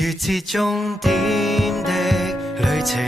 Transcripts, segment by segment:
如此終點的旅程，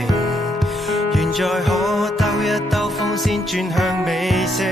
願再可兜一兜風先轉向尾聲。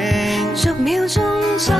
逐秒鐘再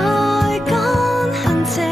趕行程，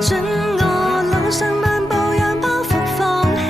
准我路上漫步，讓包袱放輕。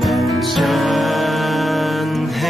能盡興，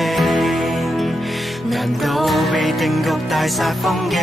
難道被定局大煞風景？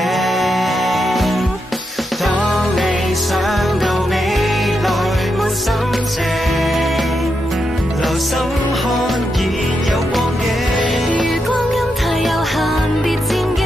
當你想到未來沒心情，留心看見有光景。如光陰太有限，別戰兢，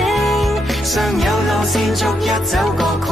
尚有路線逐一走過困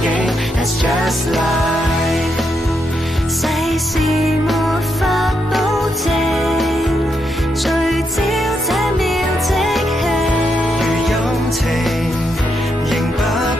境。That's just life， 世事沒法保證，聚焦這秒即興。如陰晴，仍不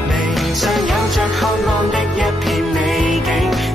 明，尚有着渴望的一片美景。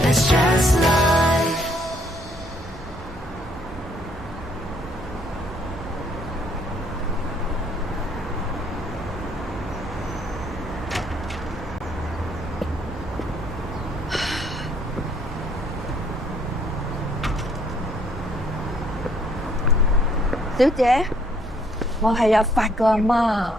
That's just life。小姐，我係阿發個阿媽，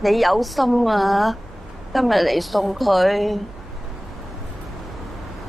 你有心啊，今日嚟送佢。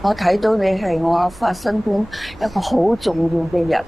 我睇到你係我阿發身邊一個好重要嘅人。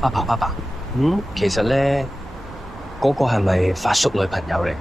爸爸，其實咧，嗰個係咪發叔女朋友嚟㗎？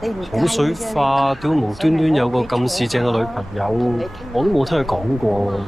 你唔介意嘅好水化，點無端端有個咁市正嘅女朋友，我都冇聽佢講過。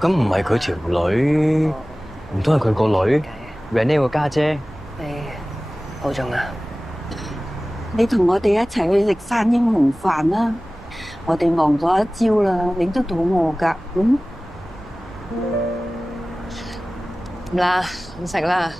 咁唔係佢條女，唔通係佢個女 Renee 個家姐？你保重啊！你同我哋一齊去食山英雄飯啦！我哋忙咗一朝啦，你都肚餓㗎。唔啦，唔食啦。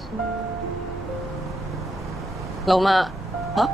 老媽，啊？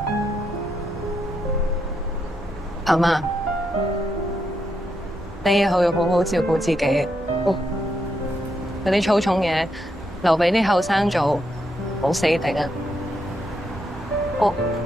阿媽，你以後要好好照顧自己。嗰啲粗重嘢留俾啲後生做，唔好死頂啊！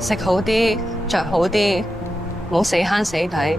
食好啲，着好啲，唔好死慳死抵。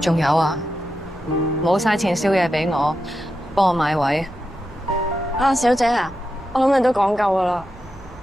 仲有啊，唔好嘥錢燒嘢俾我，幫我買位。啊，小姐啊，我諗你都講夠噶啦，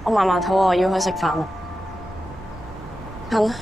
我慢慢肚餓，要去食飯啦。行啦。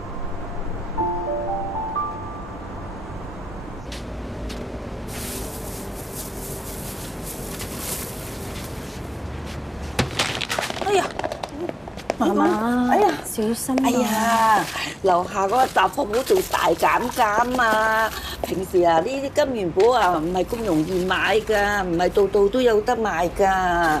媽媽，哎呀，小心啊！哎呀，樓下嗰個雜貨鋪做大減價嘛。平時啊，呢啲金元寶啊，唔係咁容易買㗎，唔係度度都有得賣㗎。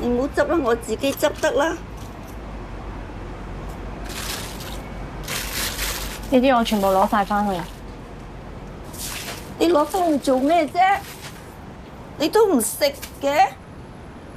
你唔好執啦，我自己執得啦。呢啲我全部攞晒翻去。你攞翻去做咩啫？你都唔食嘅。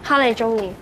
蝦你中意。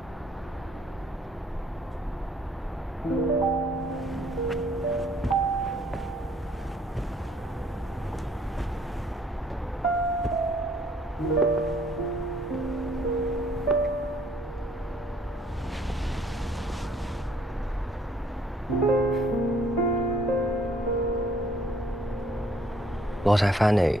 攞晒翻嚟，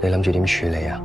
你諗住點處理啊？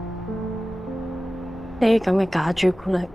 呢啲咁嘅假朱古力，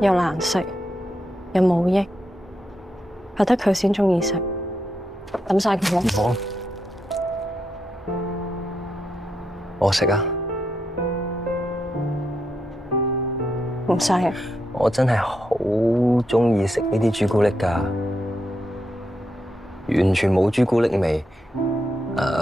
又難食，又冇益，係得佢先中意食，抌晒佢啦。唔好，我食啊！唔使啊！我真係好中意食呢啲朱古力㗎，完全冇朱古力味，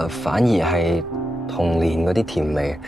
反而係童年嗰啲甜味。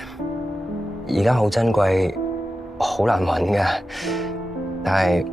而家好珍貴，好難揾嘅，但係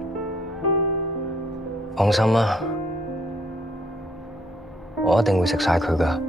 放心啦，我一定會食晒佢㗎。